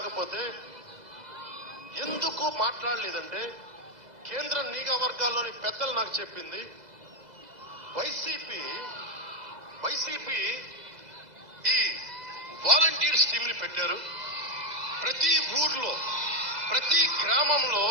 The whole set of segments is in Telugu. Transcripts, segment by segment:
కాకపోతే ఎందుకు మాట్లాడలేదంటే కేంద్ర నిఘా వర్గాల్లోని పెద్దలు నాకు చెప్పింది వైసీపీ ఈ వాలంటీర్ స్కీమ్ ని పెట్టారు. ప్రతి ఊర్లో ప్రతి గ్రామంలో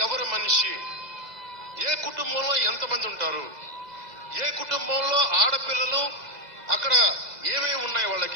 ఎవరు మనిషి, ఏ కుటుంబంలో ఎంతమంది ఉంటారు, ఏ కుటుంబంలో ఆడపిల్లలు అక్కడ ఏమేమి ఉన్నాయి, వాళ్ళు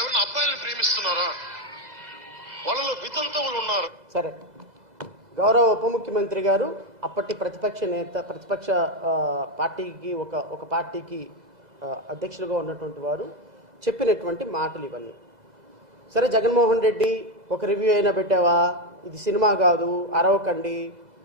ఎవరైనా అబ్బాయిలను ప్రేమిస్తున్నారా, వాళ్ళలో వితంతువులు ఉన్నారు. సరే, గౌరవ ఉప ముఖ్యమంత్రి గారు అప్పటి ప్రతిపక్ష పార్టీకి ఒక పార్టీకి అధ్యక్షులుగా ఉన్నటువంటి వారు చెప్పినటువంటి మాటలు ఇవన్నీ. సరే, జగన్మోహన్ రెడ్డి ఒక రివ్యూ అయినా పెట్టావా, ఇది సినిమా కాదు, అరవకండి,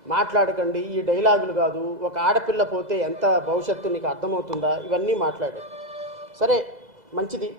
మాట్లాడకండి, ఈ డైలాగులు కాదు, ఒక ఆడపిల్ల పోతే ఎంత భవిష్యత్తు నీకు అర్థమవుతుందా, ఇవన్నీ మాట్లాడారు. సరే, మంచిది.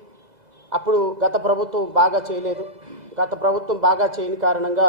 అప్పుడు గత ప్రభుత్వం బాగా చేయలేదు. గత ప్రభుత్వం బాగా చేయని కారణంగా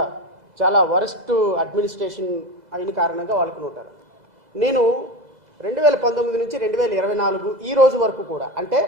చాలా వరస్ట్ అడ్మినిస్ట్రేషన్ అయిన కారణంగా వాళ్ళకు ఉంటారు. నేను 2019 నుంచి 2024 ఈ రోజు వరకు కూడా, అంటే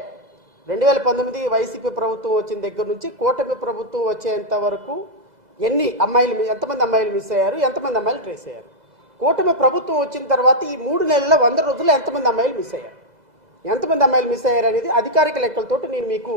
2019 వైసీపీ ప్రభుత్వం వచ్చిన దగ్గర నుంచి కూటమి ప్రభుత్వం వచ్చేంత వరకు ఎంతమంది అమ్మాయిలు మిస్ అయ్యారు, ఎంతమంది అమ్మాయిలు ట్రేస్ అయ్యారు, కూటమి ప్రభుత్వం వచ్చిన తర్వాత ఈ 3 నెలల 100 రోజుల్లో ఎంతమంది అమ్మాయిలు మిస్ అయ్యారు, ఎంతమంది అమ్మాయిలు మిస్ అయ్యారు అనేది అధికారిక లెక్కలతోటి నేను మీకు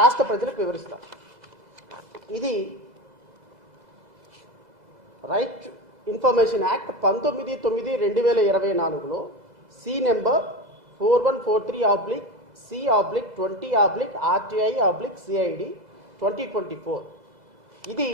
రాష్ట్ర ప్రజలకు వివరిస్తాను. ఇది రైట్ ఇన్ఫర్మేషన్ యాక్ట్ 19/9/2024లో సి నెంబర్ 4143/C/20/RTI/CID 2024. ఇది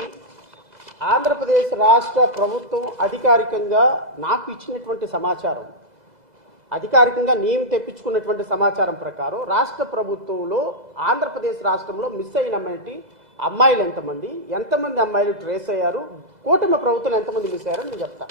ఆంధ్రప్రదేశ్ రాష్ట్ర ప్రభుత్వం అధికారికంగా నాకు ఇచ్చినటువంటి సమాచారం, అధికారికంగా నేను తెప్పించుకున్నటువంటి సమాచారం ప్రకారం రాష్ట్ర ప్రభుత్వంలో ఆంధ్రప్రదేశ్ రాష్ట్రంలో మిస్ అయిన అమ్మాయిలు ఎంతమంది అమ్మాయిలు ట్రేస్ అయ్యారు, కూటమి ప్రభుత్వం ఎంతమంది మిస్ అయ్యారో నేను చెప్తా.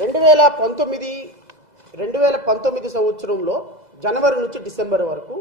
2019 సంవత్సరంలో జనవరి నుంచి డిసెంబర్ వరకు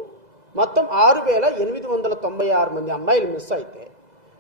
మొత్తం 6,896 మంది అమ్మాయిలు మిస్ అయితే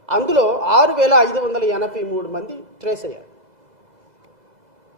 అందులో 6,583 మంది ట్రేస్ అయ్యారు.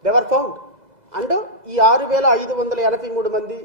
దేవర్ ఫౌండ్. అండ్ ఈ 6,583 మంది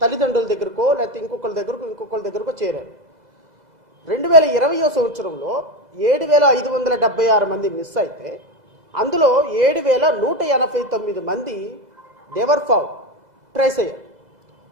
తల్లిదండ్రుల దగ్గరకో లేకపోతే ఇంకొకరి దగ్గరకో చేరారు. 2020 సంవత్సరంలో 7,576 మంది మిస్ అయితే అందులో 7,189 మంది దేవర్ ఫౌండ్, ట్రేస్ అయ్యారు.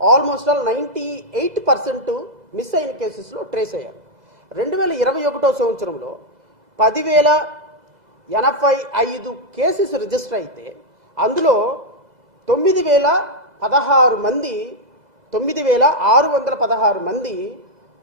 ఆల్మోస్ట్ ఆల్ 98% మిస్ అయిన కేసెస్లో ట్రేస్ అయ్యారు. 2021 సంవత్సరంలో 10,085 కేసెస్ రిజిస్టర్ అయితే అందులో 9,616 మంది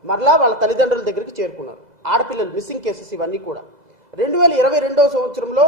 మరలా వాళ్ళ తల్లిదండ్రుల దగ్గరికి చేరుకున్నారు. ఆడపిల్లలు మిస్సింగ్ కేసెస్ ఇవన్నీ కూడా. 2022 సంవత్సరంలో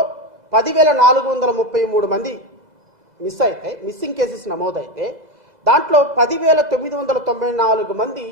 10,433 మంది మిస్ అయితే మిస్సింగ్ కేసెస్ నమోదైతే దాంట్లో 10,994 మంది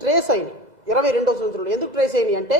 ట్రేస్ అయినాయి 22 సంవత్సరంలో. ఎందుకు ట్రేస్ అయినాయి అంటే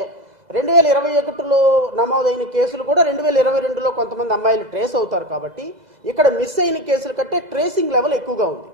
2021లో నమోదైన కేసులు కూడా 2022లో కొంతమంది అమ్మాయిలు ట్రేస్ అవుతారు కాబట్టి ఇక్కడ మిస్ అయిన కేసుల కంటే ట్రేసింగ్ లెవెల్ ఎక్కువగా ఉంది.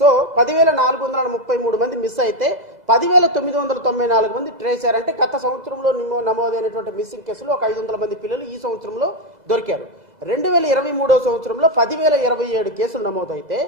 సో 10,433 మంది మిస్ అయితే 10,994 మంది ట్రేస్ అయ్యారంటే గత సంవత్సరంలో నమోదైనటువంటి మిస్సింగ్ కేసులు ఒక 500 మంది పిల్లలు ఈ సంవత్సరంలో దొరికారు. 2023 సంవత్సరంలో 10,027 కేసులు నమోదైతే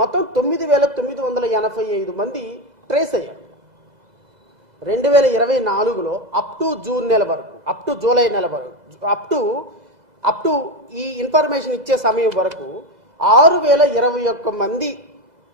మొత్తం 9,985 మంది ట్రేస్ అయ్యారు. 2024లో అప్ టు జూలై నెల వరకు అప్ టు ఈ ఇన్ఫర్మేషన్ ఇచ్చే సమయం వరకు 6,021 మంది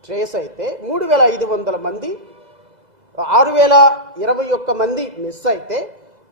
ట్రేస్ అయితే 3,500 మంది 6,021 మంది మిస్ అయితే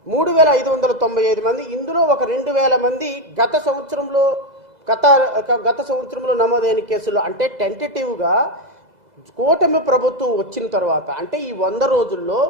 3,595 మంది, ఇందులో ఒక 2,000 మంది గత సంవత్సరంలో నమోదైన కేసులు. అంటే టెంటేటివ్గా కూటమి ప్రభుత్వం వచ్చిన తర్వాత అంటే ఈ 100 రోజుల్లో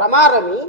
రమారమి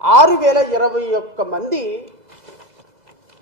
6,021 మంది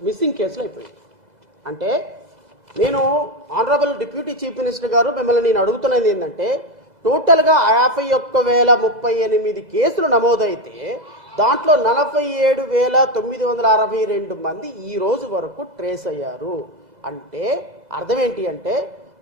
మిస్సింగ్ కేసులు అయిపోయింది. అంటే నేను ఆనరబుల్ డిప్యూటీ చీఫ్ మినిస్టర్ గారు మిమ్మల్ని నేను అడుగుతున్నది ఏంటంటే టోటల్గా 51,038 కేసులు నమోదైతే దాంట్లో 47,962 మంది ఈ రోజు వరకు ట్రేస్ అయ్యారు. అంటే అర్థం ఏంటి అంటే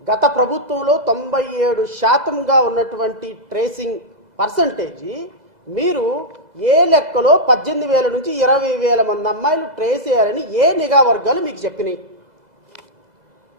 గత ప్రభుత్వంలో 97% ఉన్నటువంటి ట్రేసింగ్ పర్సంటేజీ మీరు ఏ లెక్కలో 18,000 నుంచి 20,000 మంది అమ్మాయిలు ట్రేస్ అయ్యారని ఏ నిఘా వర్గాలు మీకు చెప్పినాయి?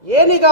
ఏ నిఘా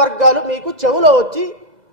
వర్గాలు మీకు చెవులో వచ్చి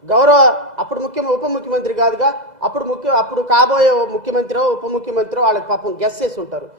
గౌరవ అప్పుడు ఉప ముఖ్యమంత్రి కాదుగా అప్పుడు కాబోయే ముఖ్యమంత్రి ఉప ముఖ్యమంత్రి వాళ్ళకి పాపం గెస్ చేసి ఉంటారు.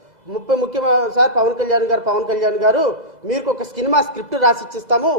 సార్ పవన్ కళ్యాణ్ గారు మీకు ఒక సినిమా స్క్రిప్ట్ రాసి ఇచ్చిస్తాము,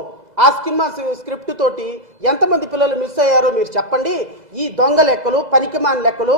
ఆ సినిమా స్క్రిప్ట్ తోటి ఎంతమంది పిల్లలు మిస్ అయ్యారో మీరు చెప్పండి. ఈ దొంగ లెక్కలు, పనికిమాని లెక్కలు,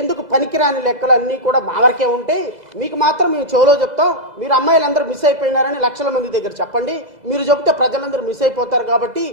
ఎందుకు పనికిరాని లెక్కలు అన్నీ కూడా మా వరకే ఉంటాయి. మీకు మాత్రం మేము చెవులో చెప్తాం. మీరు అమ్మాయిలందరూ మిస్ అయిపోయినారని లక్షల మంది దగ్గర చెప్పండి. మీరు చెబితే ప్రజలందరూ మిస్ అయిపోతారు కాబట్టి,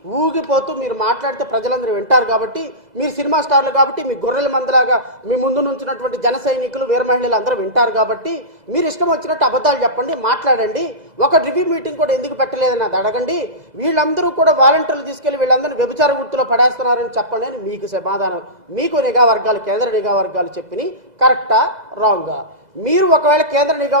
ఊగిపోతూ మీరు మాట్లాడితే ప్రజలందరూ వింటారు కాబట్టి, మీరు సినిమా స్టార్లు కాబట్టి, మీ గొర్రెల మందలాగా మీ ముందు నుంచినటువంటి జన సైనికులు, వీర మహిళలు అందరూ వింటారు కాబట్టి, మీరు ఇష్టం వచ్చినట్టు అబద్ధాలు చెప్పండి, మాట్లాడండి. ఒక రివ్యూ మీటింగ్ కూడా ఎందుకు పెట్టలేదని అది అడగండి. వీళ్ళందరూ కూడా వాలంటీర్లు తీసుకెళ్లి వీళ్ళందరూ వ్యభిచార వృత్తిలో పడేస్తున్నారని చెప్పండి అని మీకు సమాధానం. మీకు నిఘా వర్గాలు, కేంద్ర నిఘా వర్గాలు చెప్పిన కరెక్టా రాంగా? మీరు ఒకవేళ కేంద్ర నిఘా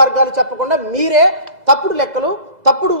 వర్గాలు చెప్పకుండా మీరే తప్పుడు లెక్కలు, తప్పుడు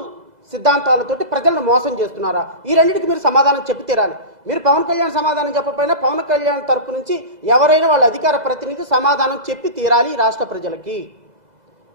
సిద్ధాంతాలతోటి ప్రజలను మోసం చేస్తున్నారా? ఈ రెండింటికి మీరు సమాధానం చెప్పి తీరాలి. మీరు పవన్ కళ్యాణ్ సమాధానం చెప్పకపోయినా పవన్ కళ్యాణ్ తరపు నుంచి ఎవరైనా వాళ్ళ అధికార ప్రతినిధి సమాధానం చెప్పి తీరాలి ఈ రాష్ట్ర ప్రజలకి.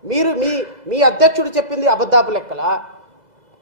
మీరు మీ అధ్యక్షుడు చెప్పింది అబద్ధాపు లెక్కలా?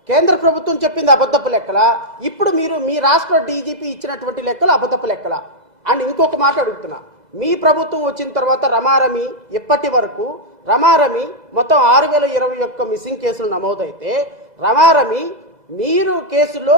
కేంద్ర ప్రభుత్వం చెప్పింది అబద్ధపు లెక్కలా? ఇప్పుడు మీరు మీ రాష్ట్ర డీజీపీ ఇచ్చినటువంటి లెక్కలు అబద్ధపు లెక్కలా? అండ్ ఇంకొక మాట అడుగుతున్నా, మీ ప్రభుత్వం వచ్చిన తర్వాత రమారమి ఇప్పటి వరకు మొత్తం 6021 మిస్సింగ్ కేసులు నమోదైతే రమారమి మీరు కేసులో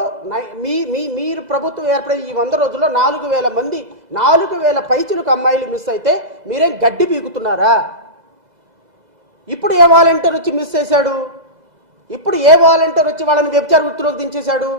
మీరు ప్రభుత్వం ఏర్పడే ఈ 100 రోజుల్లో 4000 మంది 4000 పైచులకు అమ్మాయిలు మిస్ అయితే మీరేం గడ్డి పీకుతున్నారా? ఇప్పుడు ఏ వాలంటీర్ వచ్చి మిస్ చేశాడు? ఇప్పుడు ఏ వాలంటీర్ వచ్చి వాళ్ళని వ్యభిచార వృత్తిలోకి దించేశాడు?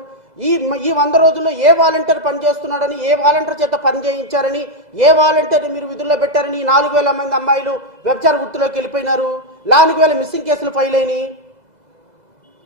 ఈ 100 రోజుల్లో ఏ వాలంటీర్ పనిచేస్తున్నాడని, ఏ వాలంటీర్ చేత పని చేయించారని, ఏ వాలంటీర్ మీరు విధుల్లో పెట్టారని 4000 మంది అమ్మాయిలు వ్యభిచార వృత్తిలోకి వెళ్ళిపోయినారు? 4000 మిస్సింగ్ కేసులు ఫైల్ అయినాయి.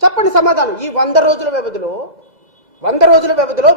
చెప్పండి సమాధానం. ఈ 100 రోజుల వ్యవధిలో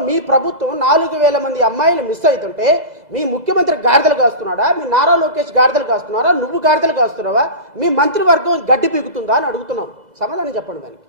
మీ ప్రభుత్వం 4000 మంది అమ్మాయిలు మిస్ అవుతుంటే మీ ముఖ్యమంత్రి గాడిదలు కాస్తున్నాడా? మీ నారా లోకేష్ గాడిదలు కాస్తున్నారా? నువ్వు గాడిదలు కాస్తున్నావా? మీ మంత్రివర్గం గడ్డి పీకుతుందా అని అడుగుతున్నాం. సమాధానం చెప్పండి దానికి.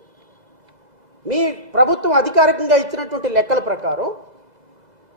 మీ ప్రభుత్వం అధికారికంగా ఇచ్చినటువంటి లెక్కల ప్రకారం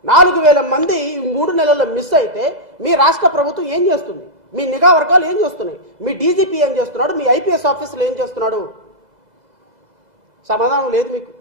4000 మంది 3 నెలల్లో మిస్ అయితే మీ రాష్ట్ర ప్రభుత్వం ఏం చేస్తుంది? మీ నిఘా వర్గాలు ఏం చేస్తున్నాయి? మీ డీజీపీ ఏం చేస్తున్నాడు? మీ ఐపీఎస్ ఆఫీసర్లు ఏం చేస్తున్నాడు? సమాధానం లేదు మీకు.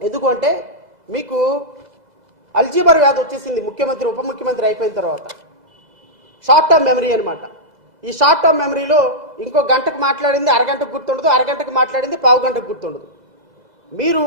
ఎందుకంటే మీకు అల్జీమర్ వ్యాధి వచ్చేసింది ముఖ్యమంత్రి ఉప ముఖ్యమంత్రి అయిపోయిన తర్వాత. షార్ట్ టర్మ్ మెమరీ అనమాట. ఈ షార్ట్ టర్మ్ మెమరీలో ఇంకో గంటకు మాట్లాడింది అరగంటకు గుర్తుండదు, అరగంటకు మాట్లాడింది పావు గంటకు గుర్తుండదు. మీరు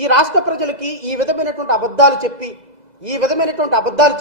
ఈ రాష్ట్ర ప్రజలకి ఈ విధమైనటువంటి అబద్ధాలు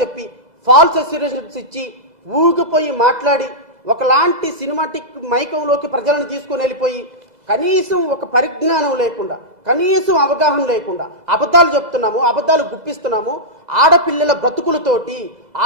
చెప్పి ఫాల్స్ అస్యూరెన్సెస్ ఇచ్చి ఊగిపోయి మాట్లాడి ఒకలాంటి సినిమాటిక్ మైకంలోకి ప్రజలను తీసుకొని వెళ్ళిపోయి కనీసం ఒక పరిజ్ఞానం లేకుండా, కనీసం అవగాహన లేకుండా అబద్ధాలు చెప్తున్నాము, అబద్ధాలు గుప్పిస్తున్నాము. ఆడపిల్లల బ్రతుకులతోటి,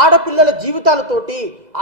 ఆడపిల్లల జీవితాలతోటి,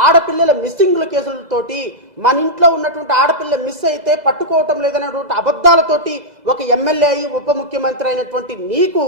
ఆడపిల్లల మిస్సింగ్ల కేసులతోటి, మన ఇంట్లో ఉన్నటువంటి ఆడపిల్ల మిస్ అయితే పట్టుకోవటం లేదనేటువంటి అబద్ధాలతోటి ఒక ఎమ్మెల్యే అయి ఉప ముఖ్యమంత్రి అయినటువంటి నీకు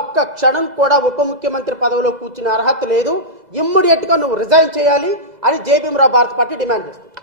ఒక్క క్షణం కూడా ఉప ముఖ్యమంత్రి పదవిలో కూర్చునే అర్హత లేదు. ఇమ్మీడియట్ గా నువ్వు రిజైన్ చేయాలి అని జై భీమరావు భారత పార్టీ డిమాండ్ చేస్తుంది.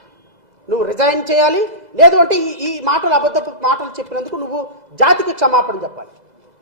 నువ్వు రిజైన్ చేయాలి, లేదు అంటే ఈ అబద్ధపు మాటలు చెప్పినందుకు నువ్వు జాతికి క్షమాపణ చెప్పాలి.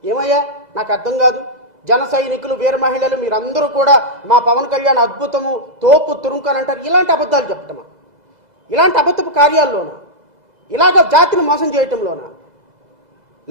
ఏమయ్యా నాకు అర్థం కాదు. జన సైనికులు, వీర మహిళలు మీరందరూ కూడా మా పవన్ కళ్యాణ్ అద్భుతము, తోపు, తురుంకు అని అంటారు. ఇలాంటి అబద్ధాలు చెప్పటమా? ఇలాంటి అబద్ధపు కార్యాల్లోనా? ఇలాగ జాతిని మోసం చేయటంలోనా?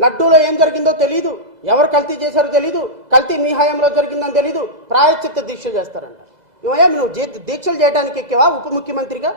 లడ్డూలో ఏం జరిగిందో తెలీదు, ఎవరు కల్తీ చేశారో తెలీదు, కల్తీ మీ హయాంలో జరిగిందని తెలీదు, ప్రాయశ్చిత్త దీక్ష చేస్తారంట. ఏమయ్యా నువ్వు దీక్షలు చేయడానికి ఎక్కేవా ఉప ముఖ్యమంత్రిగా?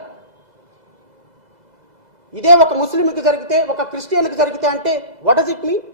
ఇదే ఒక ముస్లింకి జరిగితే, ఒక క్రిస్టియన్కి జరిగితే అంటే వాట్ డస్ ఇట్ మీన్?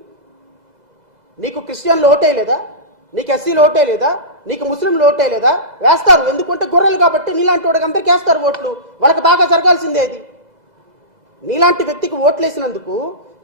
నీకు క్రిస్టియన్లు ఓటే లేదా? నీకు ఎస్సీలు ఓటే లేదా? నీకు ముస్లింలు ఓటే లేదా? వేస్తారు. ఎందుకంటే గొర్రెలు కాబట్టి నీలాంటి వాడికి అందరికీ వేస్తారు ఓట్లు. వాళ్ళకి బాగా జరగాల్సిందే ఇది. నీలాంటి వ్యక్తికి ఓట్లేసినందుకు,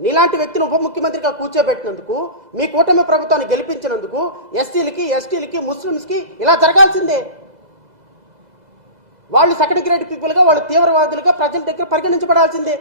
నీలాంటి వ్యక్తిని ఉప ముఖ్యమంత్రిగా కూర్చోబెట్టినందుకు, మీ కూటమి ప్రభుత్వాన్ని గెలిపించినందుకు ఎస్సీలకి, ఎస్టీలకి, ముస్లింస్కి ఇలా జరగాల్సిందే. వాళ్ళు సెకండ్ గ్రేడ్ పీపుల్గా, వాళ్ళు తీవ్రవాదులుగా ప్రజల దగ్గర పరిగణించబడాల్సిందే.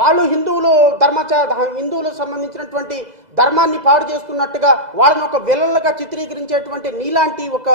వాళ్ళు హిందువులకు సంబంధించినటువంటి ధర్మాన్ని పాడు చేస్తున్నట్టుగా వాళ్ళని ఒక విలన్లుగా చిత్రీకరించేటువంటి నీలాంటి ఒక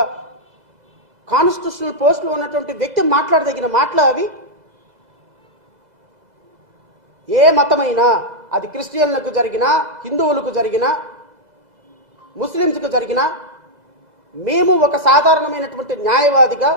కాన్స్టిట్యూషనల్ పోస్టులో ఉన్నటువంటి వ్యక్తి మాట్లాడదగిన మాటలు అవి. ఏ మతమైనా, అది క్రిస్టియన్లకు జరిగినా, హిందువులకు జరిగినా, ముస్లింస్కు జరిగినా, మేము ఒక సాధారణమైనటువంటి న్యాయవాదిగా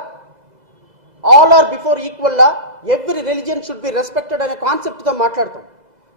all are before equal law every religion should be respected అనే కాన్సెప్ట్తో మాట్లాడతాం.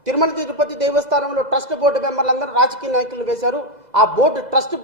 తిరుమల తిరుపతి దేవస్థానంలో ట్రస్ట్ బోర్డు మెంబర్లందరూ రాజకీయ నాయకులు వేశారు. ఆ బోర్డు ట్రస్ట్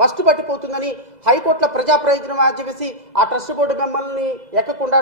బస్టు పట్టిపోతుందని హైకోర్టులో ప్రజా ప్రయోజనం ఆర్జవేసి ఆ ట్రస్ట్ బోర్డు మెంబర్ని ఎక్కకుండా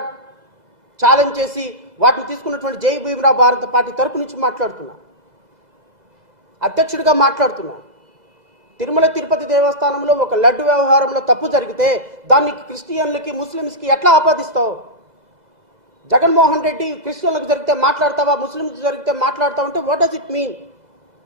ఛాలెంజ్ చేసి వాటిని తీసుకున్నటువంటి జై భీమరావు భారత పార్టీ తరపు నుంచి మాట్లాడుతున్నా, అధ్యక్షుడిగా మాట్లాడుతున్నా. తిరుమల తిరుపతి దేవస్థానంలో ఒక లడ్డు వ్యవహారంలో తప్పు జరిగితే దాన్ని క్రిస్టియన్లకి ముస్లిమ్స్కి ఎట్లా ఆపాదిస్తావు? జగన్మోహన్ రెడ్డి క్రిస్టియన్లకు జరిగితే మాట్లాడతావా, ముస్లింలకు జరిగితే మాట్లాడతావు అంటే వాట్ డస్ ఇట్ మీన్?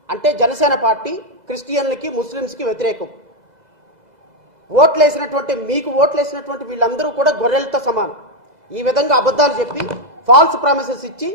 అంటే జనసేన పార్టీ క్రిస్టియన్లకి ముస్లింస్కి వ్యతిరేకం. ఓట్లేసినటువంటి మీకు ఓట్లేసినటువంటి వీళ్ళందరూ కూడా గొర్రెలతో సమానం. ఈ విధంగా అబద్ధాలు చెప్పి ఫాల్స్ ప్రామిసెస్ ఇచ్చి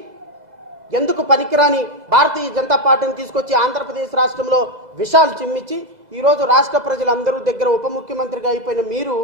ఎందుకు పనికిరాని భారతీయ జనతా పార్టీని తీసుకొచ్చి ఆంధ్రప్రదేశ్ రాష్ట్రంలో విషాలు చిమ్మించి ఈరోజు రాష్ట్ర ప్రజలందరూ దగ్గర ఉప ముఖ్యమంత్రిగా అయిపోయిన మీరు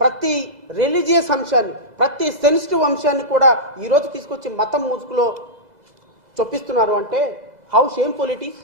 ప్రతి రిలీజియస్ అంశాన్ని, ప్రతి సెన్సిటివ్ అంశాన్ని కూడా ఈరోజు తీసుకొచ్చి మతం ముసుగులో చొప్పిస్తున్నారు అంటే హౌ షేమ్ఫుల్ ఇట్ ఈస్.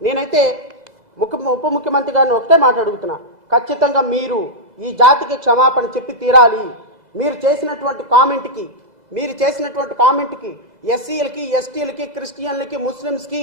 నేనైతే ఉప ముఖ్యమంత్రి గారిని ఒకటే మాట అడుగుతున్నా, ఖచ్చితంగా మీరు ఈ జాతికి క్షమాపణ చెప్పి తీరాలి. మీరు చేసినటువంటి కామెంట్కి ఎస్సీలకి, ఎస్టీలకి, క్రిస్టియన్లకి, ముస్లిమ్స్కి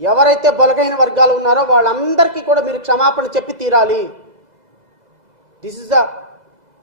ఎవరైతే బలగైన వర్గాలు ఉన్నారో వాళ్ళందరికీ కూడా మీరు క్షమాపణ చెప్పి తీరాలి.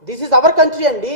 దిస్ ఇస్ అవర్ కంట్రీ అండి.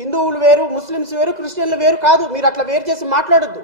హిందువులు వేరు, ముస్లిమ్స్ వేరు, క్రిస్టియన్లు వేరు కాదు. మీరు అట్లా వేరు చేసి మాట్లాడొద్దు.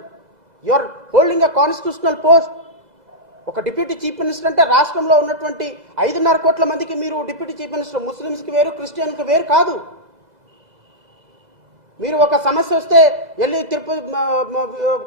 You are holding a constitutional post. ఒక డిప్యూటీ చీఫ్ మినిస్టర్ అంటే రాష్ట్రంలో ఉన్నటువంటి 5.5 కోట్ల మందికి మీరు డిప్యూటీ చీఫ్ మినిస్టర్. ముస్లిమ్స్కి వేరు, క్రిస్టియన్కి వేరు కాదు. మీరు ఒక సమస్య వస్తే వెళ్ళి తిరుపతి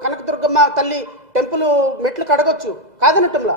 కనకదుర్గమ్మ తల్లి టెంపుల్ మెట్లు కడగొచ్చు, కాదనటంలా.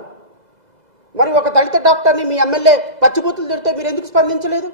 మరి ఒక దళిత డాక్టర్ని మీ ఎమ్మెల్యే పచ్చిబూతులు తిడితే మీరు ఎందుకు స్పందించలేదు?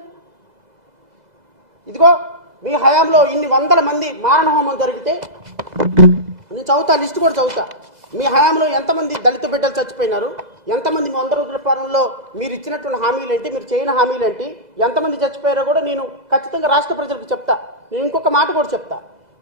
ఇదిగో మీ హయాంలో ఇన్ని వందల మంది మారణ హోమం జరిగితే నేను చదువుతా, లిస్టు కూడా చదువుతా. మీ హయాంలో ఎంతమంది దళిత బిడ్డలు చచ్చిపోయినారు, ఎంతమంది 100 రోజుల పాలనలో మీరు ఇచ్చినటువంటి హామీలు ఏంటి, మీరు చేయని హామీలు ఏంటి, ఎంతమంది చచ్చిపోయారో కూడా నేను ఖచ్చితంగా రాష్ట్ర ప్రజలకు చెప్తా. నేను ఇంకొక మాట కూడా చెప్తా.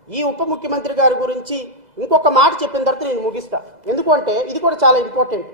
ఈ ఉప ముఖ్యమంత్రి గారి గురించి ఇంకొక మాట చెప్పిన తర్వాత నేను ముగిస్తా. ఎందుకు అంటే ఇది కూడా చాలా ఇంపార్టెంట్.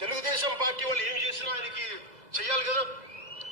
తెలుగుదేశం పార్టీ వాళ్ళు ఏం చేసినా ఆయనకి చెయ్యాలి కదా,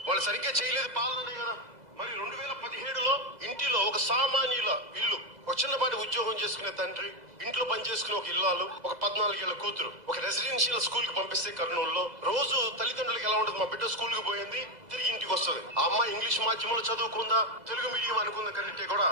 వాళ్ళు సరిగ్గా చేయలేదు పాలన కదా. మరి 2017లో ఇంటిలో ఒక సామాన్యుల ఇల్లు, ఒక చిన్నపాటి ఉద్యోగం చేసుకునే తండ్రి, ఇంట్లో పని చేసుకునే ఒక ఇల్లాలు, ఒక 14 ఏళ్ల కూతురు ఒక రెసిడెన్షియల్ స్కూల్ కి పంపిస్తే కర్నూలులో రోజు తల్లిదండ్రులకు ఎలా ఉంటుంది? మా బిడ్డ స్కూల్ కి పోయింది, తిరిగి ఇంటికి వస్తుంది. ఆ అమ్మాయి ఇంగ్లీష్ మాధ్యమంలో చదువుకుందా, తెలుగు మీడియం అనుకుందా కంటే కూడా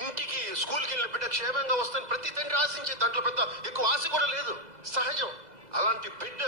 ఇంటికి స్కూల్కి వెళ్ళిన బిడ్డ క్షేమంగా వస్తుంది ప్రతి తండ్రి ఆశించే. దాంట్లో పెద్ద ఎక్కువ ఆశ కూడా లేదు, సహజం. అలాంటి బిడ్డ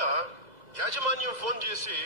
యాజమాన్యం ఫోన్ చేసి,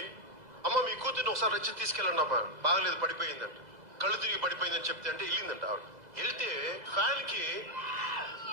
అమ్మ మీ కూతుర్ని ఒకసారి వచ్చి తీసుకెళ్ళండి అమ్మా, బాగలేదు పడిపోయిందంట, కళ్ళు తిరిగి పడిపోయిందని చెప్తే అంటే వెళ్ళిందంట. ఆవిడ వెళ్తే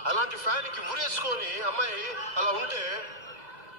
అలాంటి ఫ్యాన్ కి ఉరేసుకొని అమ్మాయి అలా ఉంటే,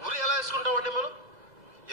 ఉరి ఎలా వేసుకుంటామండి మనం?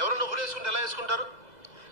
ఎవరన్నా ఉరేసుకుంటే ఎలా వేసుకుంటారు?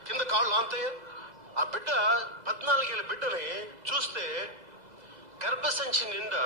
కింద కాళ్ళు ఆంతయ్య. ఆ బిడ్డ 14 ఏళ్ల బిడ్డని చూస్తే గర్భసంచి నిండా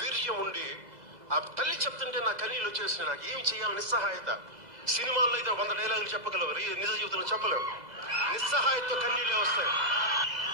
వీర్యం ఉండి ఆ తల్లి చెప్తుంటే నా కన్నీళ్ళు వచ్చేసిన. నాకు ఏం చేయాలి? నిస్సహాయత. సినిమాల్లో అయితే 100 డైలాగులు చెప్పగలవు, నిజ జీవితంలో చెప్పలేము. నిస్సహాయతతో కన్నీళ్ళే వస్తాయి.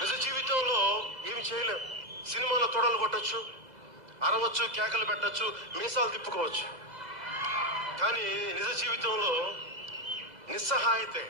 నిజ జీవితంలో ఏమి చేయలేము. సినిమాలో తొడలు కొట్టచ్చు, అరవచ్చు, కేకలు పెట్టచ్చు, మీసాలు తిప్పుకోవచ్చు. కానీ నిజ జీవితంలో నిస్సహాయతే,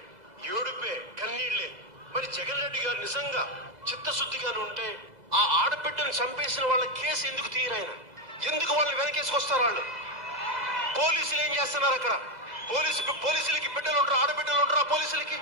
ఏడుపే, కన్నీళ్లే. మరి జగన్ రెడ్డి గారు నిజంగా చిత్తశుద్ధిగానే ఉంటే ఆ ఆడబిడ్డను చంపేసిన వాళ్ళ కేసు ఎందుకు తీయరాయన? ఎందుకు వాళ్ళు వెనకేసుకొస్తారు? వాళ్ళు పోలీసులు ఏం చేస్తున్నారు అక్కడ? పోలీసులకి బిడ్డలు ఉంటారా? ఆడబిడ్డలు ఉంటారా? పోలీసులకి,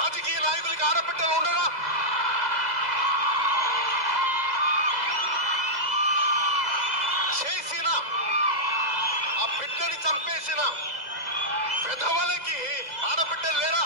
రాజకీయ నాయకులకి ఆడబిడ్డలు ఉండరా? చేసిన ఆ బిడ్డని చంపేసిన విధవలకి ఆడబిడ్డలు లేరా?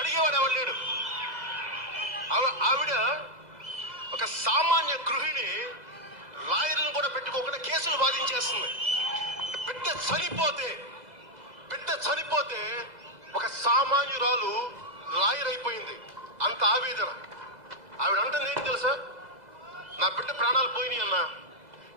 అడిగేవాడు ఎవరు లేడు. ఆవిడ ఒక సామాన్య గృహిణి, లాయర్లను కూడా పెట్టుకోకుండా కేసులు వాదించేస్తుంది. బిడ్డ చనిపోతే ఒక సామాన్యురాలు లాయర్ అయిపోయింది. అంత ఆవేదన. ఆవిడ అంటుంది ఏంటి తెలుసా? నా బిడ్డ ప్రాణాలు పోయినాయి అన్నా,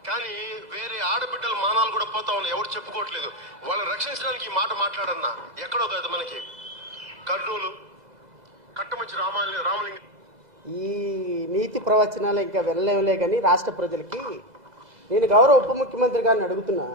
కానీ వేరే ఆడబిడ్డల మానాలు కూడా పోతా ఉన్నాయి, ఎవరు చెప్పుకోవట్లేదు. వాళ్ళని రక్షించడానికి ఈ మాట మాట్లాడన్నా. ఎక్కడో కాదు మనకి, కర్నూలు కట్టమంచి రామలింగ. ఈ నీతి ప్రవచనాలు ఇంకా వెళ్ళలేవులే కానీ రాష్ట్ర ప్రజలకి నేను గౌరవ ఉప ముఖ్యమంత్రి గారిని అడుగుతున్నా.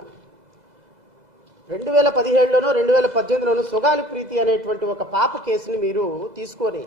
2017లోనో 2018లోనో సుగాలి ప్రీతి అనేటువంటి ఒక పాప కేసుని మీరు తీసుకొని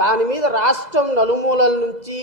దాని మీద రాష్ట్రం నలుమూలల నుంచి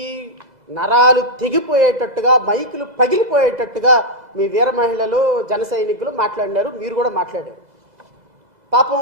నరాలు తెగిపోయేటట్టుగా, మైకులు పగిలిపోయేటట్టుగా మీ వీర మహిళలు, జన సైనికులు మాట్లాడినారు. మీరు కూడా మాట్లాడారు. పాపం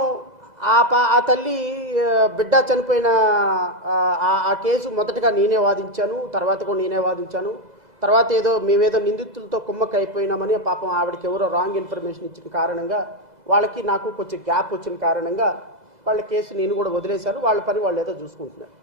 ఆ తల్లి బిడ్డ చనిపోయిన ఆ కేసు మొదటగా నేనే వాదించాను, తర్వాత కూడా నేనే వాదించాను. తర్వాత మేమేదో నిందితులతో కుమ్మక్క అయిపోయినామని పాపం ఆవిడకి ఎవరో రాంగ్ ఇన్ఫర్మేషన్ ఇచ్చిన కారణంగా వాళ్ళకి నాకు కొంచెం గ్యాప్ వచ్చిన కారణంగా వాళ్ళ కేసు నేను కూడా వదిలేశాను. వాళ్ళ పని వాళ్ళు ఏదో చూసుకుంటున్నారు.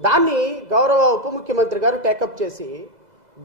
దాన్ని గౌరవ ఉప ముఖ్యమంత్రి గారు టేకప్ చేసి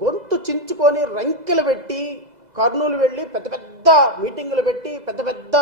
గొంతు చించుకొని రంకెలు పెట్టి కర్నూలు వెళ్ళి పెద్ద పెద్ద మీటింగులు పెట్టి పెద్ద పెద్ద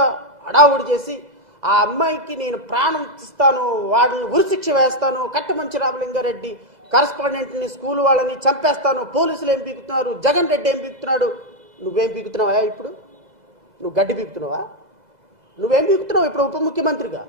అడావుడి చేసి ఆ అమ్మాయికి నేను ప్రాణం ఇస్తాను, వాళ్ళని ఉరిశిక్ష వేస్తాను, కట్టమంచి రామలింగారెడ్డి కరస్పాండెంట్ని స్కూల్ వాళ్ళని చంపేస్తాను, పోలీసులు ఏం పీకుతున్నారు, జగన్ రెడ్డి ఏం పీకుతున్నాడు, నువ్వేం పీకుతున్నావా? ఇప్పుడు నువ్వు గడ్డి పీకుతున్నావా? నువ్వేం పీకుతున్నావు ఇప్పుడు ఉప ముఖ్యమంత్రిగా?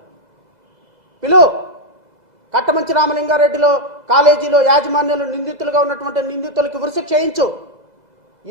పిలువు. కట్టమంచి రామలింగారెడ్డిలో కాలేజీలో యాజమాన్యాలు నిందితులుగా ఉన్నటువంటి నిందితులకి ఉరిశిక్ష చేయించు.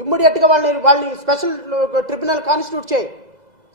ఇమ్మీడియట్గా వాళ్ళని స్పెషల్ ట్రిబ్యునల్ కాన్స్టిట్యూట్ చేయి.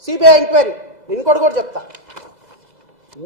CBI enquiry. నేను కూడా చెప్తా,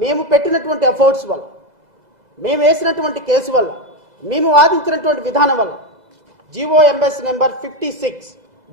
మేము పెట్టినటువంటి ఎఫర్ట్స్ వల్ల, మేము వేసినటువంటి కేసు వల్ల, మేము వాదించినటువంటి విధానం వల్ల GOMS number 56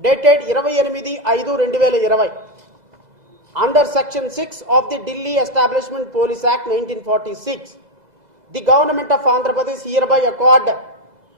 dated 28/5/2020 under section 6 of the Delhi establishment police act 1946, the government of Andhra Pradesh hereby accord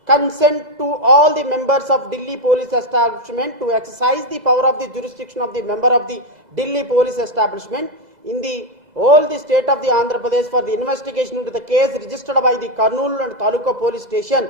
consent to all the members of Delhi police establishment to exercise the power of the jurisdiction of the member of the Delhi police establishment in the whole the state of the Andhra Pradesh for the investigation into the case registered by the Kurnool and Taluka police station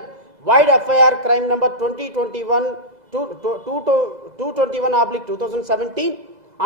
wide FIR crime number 221/2017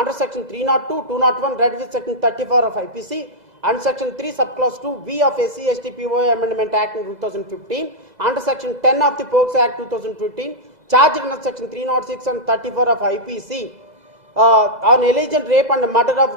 under section 302, 201 read with section 34 of IPC and section 3 subclause 2B of SC/ST/PO Amendment Act 2015 under section 10 of the POCSO Act 2015 charged under section 306 and 34 of IPC on alleged rape and murder of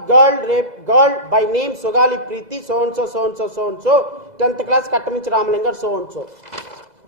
girl by name Sugali Preeti so and so 10th class Kattamichi Ramalingar so and so.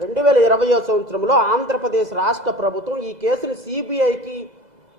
2020 సంవత్సరంలో ఆంధ్రప్రదేశ్ రాష్ట్ర ప్రభుత్వం ఈ కేసును సిబిఐకి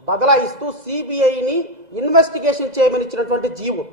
బదలాయిస్తూ సిబిఐని ఇన్వెస్టిగేషన్ చేయమని ఇచ్చినటువంటి జీవో.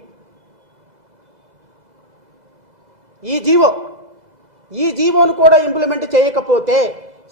ఈ జీవోను కూడా ఇంప్లిమెంట్ చేయకపోతే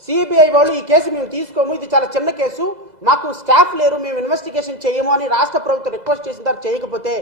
సిబిఐ వాళ్ళు ఈ కేసు మేము తీసుకోము, ఇది చాలా చిన్న కేసు, మాకు స్టాఫ్ లేరు, మేము ఇన్వెస్టిగేషన్ చేయము అని రాష్ట్ర ప్రభుత్వం రిక్వెస్ట్ చేసిన తర్వాత చేయకపోతే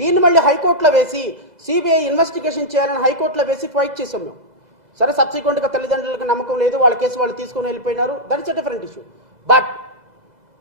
దీన్ని మళ్ళీ హైకోర్టులో వేసి సిబిఐ ఇన్వెస్టిగేషన్ చేయాలని హైకోర్టులో వేసి ఫైట్ చేసాం మేము. సరే, సబ్సిక్వెంట్ గా తల్లిదండ్రులకు నమ్మకం లేదు, వాళ్ళ కేసు వాళ్ళు తీసుకొని వెళ్ళిపోయినారు, that's a different issue. But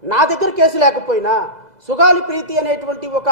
నా దగ్గర కేసు లేకపోయినా సుగాలి ప్రీతి అనేటువంటి ఒక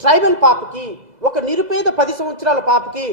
ట్రైబల్ పాపకి, ఒక నిరుపేద 10 సంవత్సరాల పాపకి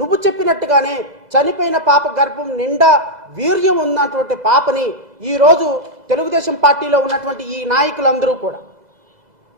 నువ్వు చెప్పినట్టుగానే చనిపోయిన పాప గర్భం నిండా వీర్యం ఉన్నటువంటి పాపని ఈ రోజు తెలుగుదేశం పార్టీలో ఉన్నటువంటి ఈ నాయకులందరూ కూడా,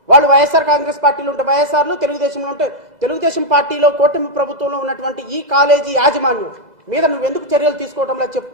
వాళ్ళు వైఎస్ఆర్ కాంగ్రెస్ పార్టీలో ఉంటే వైఎస్ఆర్లు, తెలుగుదేశంలో ఉంటే తెలుగుదేశం పార్టీలో కూటమి ప్రభుత్వంలో ఉన్నటువంటి ఈ కాలేజీ యాజమాన్యం మీద నువ్వెందుకు చర్యలు తీసుకోవడం లేదు చెప్పు.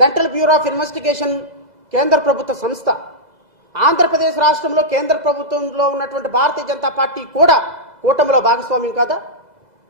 సెంట్రల్ బ్యూరో ఆఫ్ ఇన్వెస్టిగేషన్ కేంద్ర ప్రభుత్వ సంస్థ. ఆంధ్రప్రదేశ్ రాష్ట్రంలో కేంద్ర ప్రభుత్వంలో ఉన్నటువంటి భారతీయ జనతా పార్టీ కూడా కూటమిలో భాగస్వామ్యం కాదా?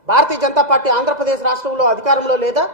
భారతీయ జనతా పార్టీ ఆంధ్రప్రదేశ్ రాష్ట్రంలో అధికారంలో లేదా?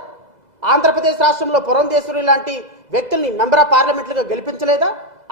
ఆంధ్రప్రదేశ్ రాష్ట్రంలో పురంధేశ్వరి లాంటి వ్యక్తుల్ని మెంబర్ ఆఫ్ పార్లమెంట్లుగా గెలిపించలేదా?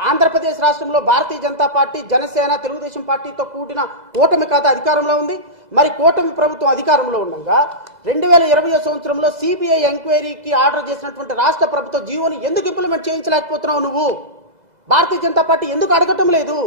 ఆంధ్రప్రదేశ్ రాష్ట్రంలో భారతీయ జనతా పార్టీ, జనసేన, తెలుగుదేశం పార్టీతో కూడిన కూటమి కాదా అధికారంలో ఉంది? మరి కూటమి ప్రభుత్వం అధికారంలో ఉండగా 2020 సంవత్సరంలో సిబిఐ ఎంక్వైరీకి ఆర్డర్ చేసినటువంటి రాష్ట్ర ప్రభుత్వ జీవోని ఎందుకు ఇంప్లిమెంట్ చేయించలేకపోతున్నావు నువ్వు? భారతీయ జనతా పార్టీ ఎందుకు అడగటం లేదు?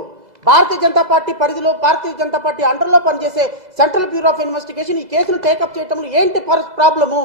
భారతీయ జనతా పార్టీ పరిధిలో, భారతీయ జనతా పార్టీ అండర్లో పనిచేసే సెంట్రల్ బ్యూరో ఆఫ్ ఇన్వెస్టిగేషన్ ఈ కేసును టేకప్ చేయటంలో ఏంటి ప్రాబ్లము?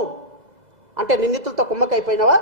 అంటే నిందితులతో కుమ్మకైపోయినావా?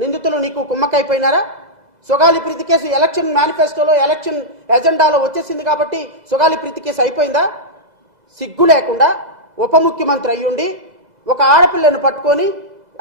నిందితులు నీకు కుమ్మకైపోయినారా? సుగాలి ప్రీతి కేసు ఎలక్షన్ మేనిఫెస్టోలో, ఎలక్షన్ ఎజెండాలో వచ్చేసింది కాబట్టి సుగాలి ప్రీతి కేసు అయిపోయిందా? సిగ్గు లేకుండా ఉప ముఖ్యమంత్రి అయ్యుండి ఒక ఆడపిల్లను పట్టుకొని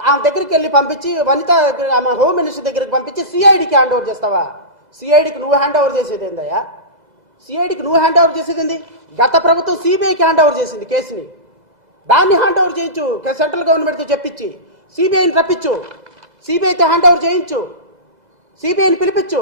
ఆమె దగ్గరికి వెళ్ళి పంపించి, ఆమె హోమ్ మినిస్టర్ దగ్గరికి పంపించి సిఐడికి హ్యాండ్ ఓవర్ చేస్తావా? సిఐడికి నువ్వు హ్యాండ్ ఓవర్ చేసేది ఏందయ్యా? సిఐడికి నువ్వు హ్యాండ్ ఓవర్ చేసేది? గత ప్రభుత్వం సిబిఐకి హ్యాండ్ ఓవర్ చేసింది కేసుని. దాన్ని హ్యాండ్ ఓవర్ చేయించు, సెంట్రల్ గవర్నమెంట్తో చెప్పించి సిబిఐని రప్పించు, సిబిఐతో హ్యాండ్ ఓవర్ చేయించు, సిబిఐని పిలిపించు.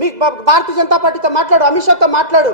మీకు భారతీయ జనతా పార్టీతో మాట్లాడు, అమిత్ షాతో మాట్లాడు.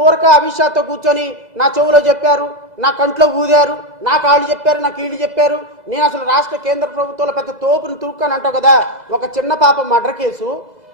ఊరక అమిత్ షాతో కూర్చొని నా చెవులో చెప్పారు, నా కంట్లో ఊదారు, నాకు వాళ్ళు చెప్పారు, నాకు వీళ్ళు చెప్పారు, నేను అసలు రాష్ట్ర కేంద్ర ప్రభుత్వంలో పెద్ద తోపుని తూక్కాని అంటావు కదా. ఒక చిన్న పాప murder case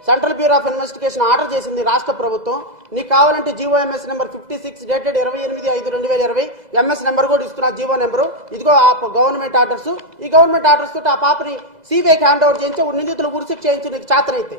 central bureau of investigation order చేసింది రాష్ట్ర ప్రభుత్వం. నీకు కావాలంటే GOMS number 56 dated 28/5/2020 MS number కూడా ఇస్తున్నా, జీవో నెంబరు. ఇదిగో ఆ గవర్నమెంట్ ఆర్డర్స్. ఈ గవర్నమెంట్ ఆర్డర్స్ తోటి ఆ పాపని సిబిఐకి హ్యాండ్ ఓవర్ చేయించి నిందితులు ఉరిశిక్ష చేయించి నీకు చేతనైతే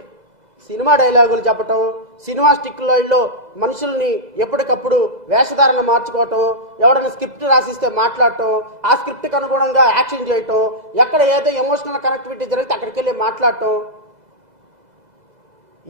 సినిమా డైలాగులు చెప్పటం, సినిమా స్టిక్లో మనుషుల్ని ఎప్పటికప్పుడు వేషధారణ మార్చుకోవటం, ఎవరైనా స్క్రిప్ట్ రాసిస్తే మాట్లాడటం, ఆ స్క్రిప్ట్కి అనుగుణంగా యాక్షన్ చేయటం, ఎక్కడ ఏదో ఎమోషనల్ కనెక్టివిటీ జరిగితే అక్కడికి వెళ్ళి మాట్లాడటం.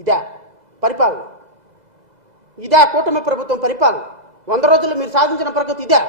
ఇదా పరిపాలన? ఇదా కూటమి ప్రభుత్వం పరిపాలన? 100 రోజుల్లో మీరు సాధించిన ప్రగతి ఇదా?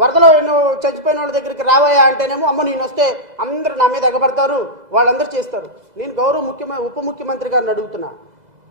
వరదలో ఎన్నో చచ్చిపోయిన వాళ్ళ దగ్గరికి రావాయా అంటేనేమో అమ్మ నేను వస్తే అందరూ నా మీద ఎగబడతారు, వాళ్ళందరూ చేస్తారు. నేను గౌరవ ఉప ముఖ్యమంత్రి గారిని అడుగుతున్నా,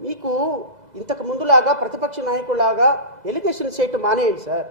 మీకు ఇంతకు ముందులాగా ప్రతిపక్ష నాయకులాగా ఎలిగేషన్ చేయటం మానేయండి సార్.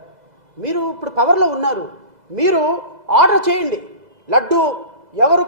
మీరు ఇప్పుడు పవర్లో ఉన్నారు, మీరు ఆర్డర్ చేయండి. లడ్డు ఎవరు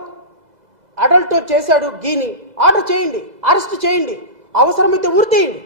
అడల్ట్ చేశాడు గీని ఆర్డర్ చేయండి, అరెస్ట్ చేయండి, అవసరమైతే ఉరి తీయండి.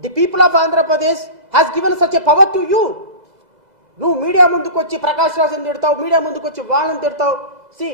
The people of Andhra Pradesh has given such a power to you. నువ్వు మీడియా ముందుకు వచ్చి ప్రకాష్ రాజుని తిడతావు, మీడియా ముందుకు వచ్చి వాళ్ళని తిడతావు. సి,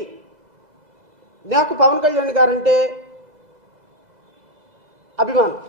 నాకు పవన్ కళ్యాణ్ గారంటే అభిమానం.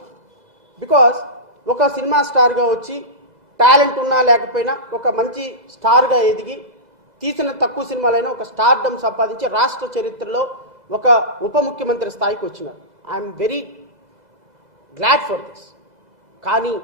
బికాస్ ఒక సినిమా స్టార్గా వచ్చి టాలెంట్ ఉన్నా లేకపోయినా ఒక మంచి స్టార్గా ఎదిగి తీసిన తక్కువ సినిమాలైనా ఒక స్టార్డమ్ సంపాదించి రాష్ట్ర చరిత్రలో ఒక ఉప ముఖ్యమంత్రి స్థాయికి వచ్చినారు. I'm very glad for this. కానీ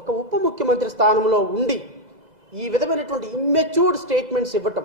ఒక ఉప ముఖ్యమంత్రి స్థానంలో ఉండి ఈ విధమైనటువంటి ఇమ్మెచ్యూర్డ్ స్టేట్మెంట్స్ ఇవ్వటం,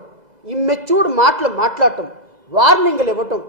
ఇమ్మెచ్యూర్డ్ మాటలు మాట్లాడటం, వార్నింగ్లు ఇవ్వటం,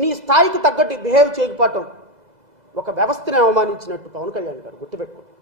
నీ స్థాయికి తగ్గట్టు బిహేవ్ చేయకపోవటం ఒక వ్యవస్థని అవమానించినట్టు పవన్ కళ్యాణ్ గారు గుర్తుపెట్టుకోండి.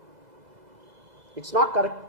It's not correct.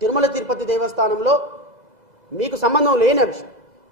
Tirumala Tirupati దేవస్థానంలో మీకు సంబంధం లేని అంశం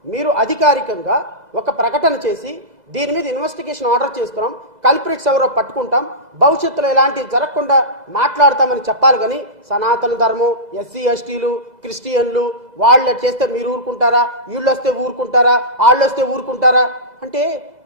మీరు అధికారికంగా ఒక ప్రకటన చేసి దీని మీద ఇన్వెస్టిగేషన్ ఆర్డర్ చేస్తున్నాం, కల్ప్రిట్స్ ఎవరో పట్టుకుంటాం, భవిష్యత్తులో ఇలాంటివి జరగకుండా మాట్లాడతామని చెప్పాలి. కానీ సనాతన ధర్మం, ఎస్సీ ఎస్టీలు, క్రిస్టియన్లు వాళ్ళు చేస్తే మీరు ఊరుకుంటారా? వీళ్ళు వస్తే ఊరుకుంటారా? వాళ్ళు వస్తే ఊరుకుంటారా? అంటే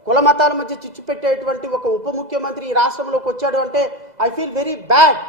కుల మతాల మధ్య చిచ్చు పెట్టేటువంటి ఒక ఉప ముఖ్యమంత్రి ఈ రాష్ట్రంలోకి వచ్చాడు అంటే ఐ ఫీల్ వెరీ బ్యాడ్.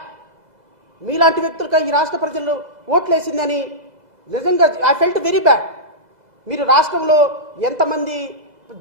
మీలాంటి వ్యక్తులుగా ఈ రాష్ట్ర ప్రజలు ఓట్లేసిందని నిజంగా ఐ ఫెల్ట్ వెరీ బ్యాడ్. మీరు రాష్ట్రంలో ఎంతమంది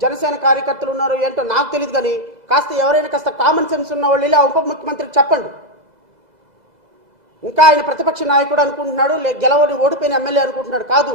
జనసేన కార్యకర్తలు ఉన్నారో ఏంటో నాకు తెలియదు, కానీ కాస్త ఎవరైనా కాస్త కామన్ సెన్స్ ఉన్న వాళ్ళు ఇలా ఉప ముఖ్యమంత్రికి చెప్పండి. ఇంకా ఆయన ప్రతిపక్ష నాయకుడు అనుకుంటున్నాడు, గెలవని ఓడిపోయిన ఎమ్మెల్యే అనుకుంటున్నాడు. కాదు,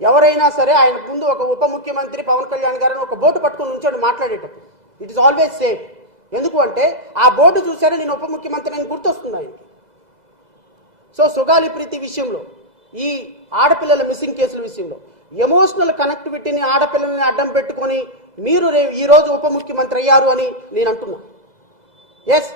ఎవరైనా సరే ఆయన ముందు ఒక ఉప ముఖ్యమంత్రి పవన్ కళ్యాణ్ గారిని ఒక బోర్డు పట్టుకుని ఉంచాడు మాట్లాడేటప్పుడు. It is always safe. ఎందుకు అంటే ఆ బోర్డు చూసారే నేను ఉప ముఖ్యమంత్రి అని గుర్తొస్తుంది ఆయనకి. సో సుగాలి ప్రీతి విషయంలో, ఈ ఆడపిల్లల మిస్సింగ్ కేసుల విషయంలో ఎమోషనల్ కనెక్టివిటీని ఆడపిల్లల్ని అడ్డం పెట్టుకొని మీరు ఈ రోజు ఉప ముఖ్యమంత్రి అయ్యారు అని నేను అంటున్నా. ఎస్,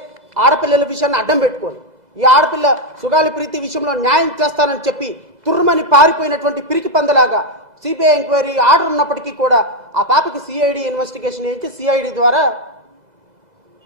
ఆడపిల్లల విషయాన్ని అడ్డం పెట్టుకొని ఈ ఆడపిల్ల సుగాలి ప్రీతి విషయంలో న్యాయం చేస్తానని చెప్పి తుర్మని పారిపోయినటువంటి పిరికి పందలాగా సిబిఐ ఎంక్వైరీ ఆర్డర్ ఉన్నప్పటికీ కూడా ఆ పాపకి సిఐడి ఇన్వెస్టిగేషన్ చేయించి సిఐడి ద్వారా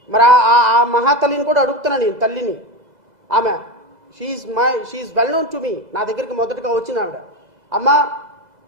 మరి ఆ మహాతల్లిని కూడా అడుగుతున్నా నేను, తల్లిని. ఆమె she is well known to me. నా దగ్గరికి మొదటగా వచ్చిన ఆవిడ, అమ్మ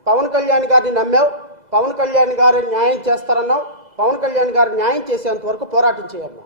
పవన్ కళ్యాణ్ గారిని నమ్మావు, పవన్ కళ్యాణ్ గారు న్యాయం చేస్తారన్నావు, పవన్ కళ్యాణ్ గారు న్యాయం చేసేంత వరకు పోరాటం చేయమ్మా.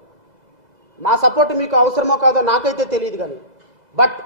మా సపోర్ట్ మీకు అవసరమో కాదో నాకైతే తెలియదు, కానీ బట్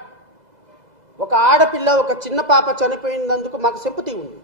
ఒక ఆడపిల్ల, ఒక చిన్న పాప చనిపోయినందుకు మాకు సింపతి ఉంది.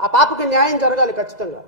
ఆ పాపకి న్యాయం జరగాలి ఖచ్చితంగా.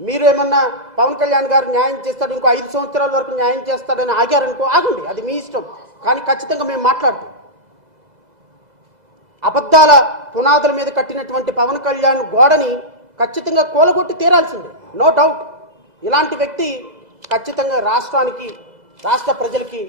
మీరు ఏమన్నా పవన్ కళ్యాణ్ గారు న్యాయం చేస్తాడు, ఇంకో 5 సంవత్సరాల వరకు న్యాయం చేస్తాడని ఆగారనుకో, ఆగండి, అది మీ ఇష్టం. కానీ ఖచ్చితంగా మేము మాట్లాడతాం. అబద్ధాల పునాదుల మీద కట్టినటువంటి పవన్ కళ్యాణ్ గోడని ఖచ్చితంగా కూలగొట్టి తీరాల్సిందే, నో డౌట్. ఇలాంటి వ్యక్తి ఖచ్చితంగా రాష్ట్రానికి, రాష్ట్ర ప్రజలకి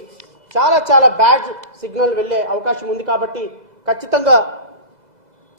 చాలా చాలా బ్యాడ్ సిగ్నల్ వెళ్ళే అవకాశం ఉంది. కాబట్టి ఖచ్చితంగా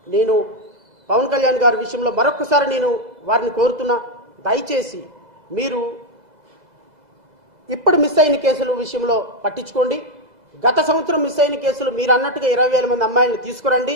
నేను పవన్ కళ్యాణ్ గారి విషయంలో మరొకసారి నేను వారిని కోరుతున్నా, దయచేసి మీరు ఇప్పుడు మిస్ అయిన కేసుల విషయంలో పట్టించుకోండి. గత సంవత్సరం మిస్ అయిన కేసులు మీరు అన్నట్టుగా 20,000 మంది అమ్మాయిలను తీసుకురండి.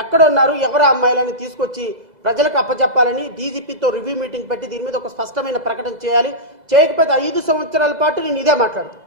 ఎక్కడ ఉన్నారు, ఎవరు అమ్మాయిలను తీసుకొచ్చి ప్రజలకు అప్పచెప్పాలని డీజీపీతో రివ్యూ మీటింగ్ పెట్టి దీని మీద ఒక స్పష్టమైన ప్రకటన చేయాలి. చేయకపోతే 5 సంవత్సరాల పాటు నేను ఇదే మాట్లాడతాను.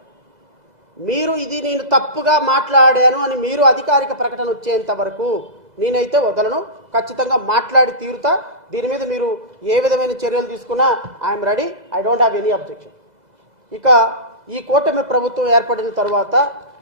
మీరు ఇది నేను తప్పుగా మాట్లాడాను అని మీరు అధికారిక ప్రకటన వచ్చేంత వరకు నేనైతే వదలను. ఖచ్చితంగా మాట్లాడి తీరుతా. దీని మీద మీరు ఏ విధమైన చర్యలు తీసుకున్నా I'm ready. I don't have any objection. ఇక ఈ కూటమి ప్రభుత్వం ఏర్పడిన తర్వాత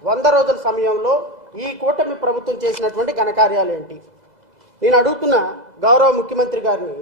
100 రోజుల సమయంలో ఈ కూటమి ప్రభుత్వం చేసినటువంటి ఘనకార్యాలు ఏంటి? నేను అడుగుతున్న గౌరవ ముఖ్యమంత్రి గారిని,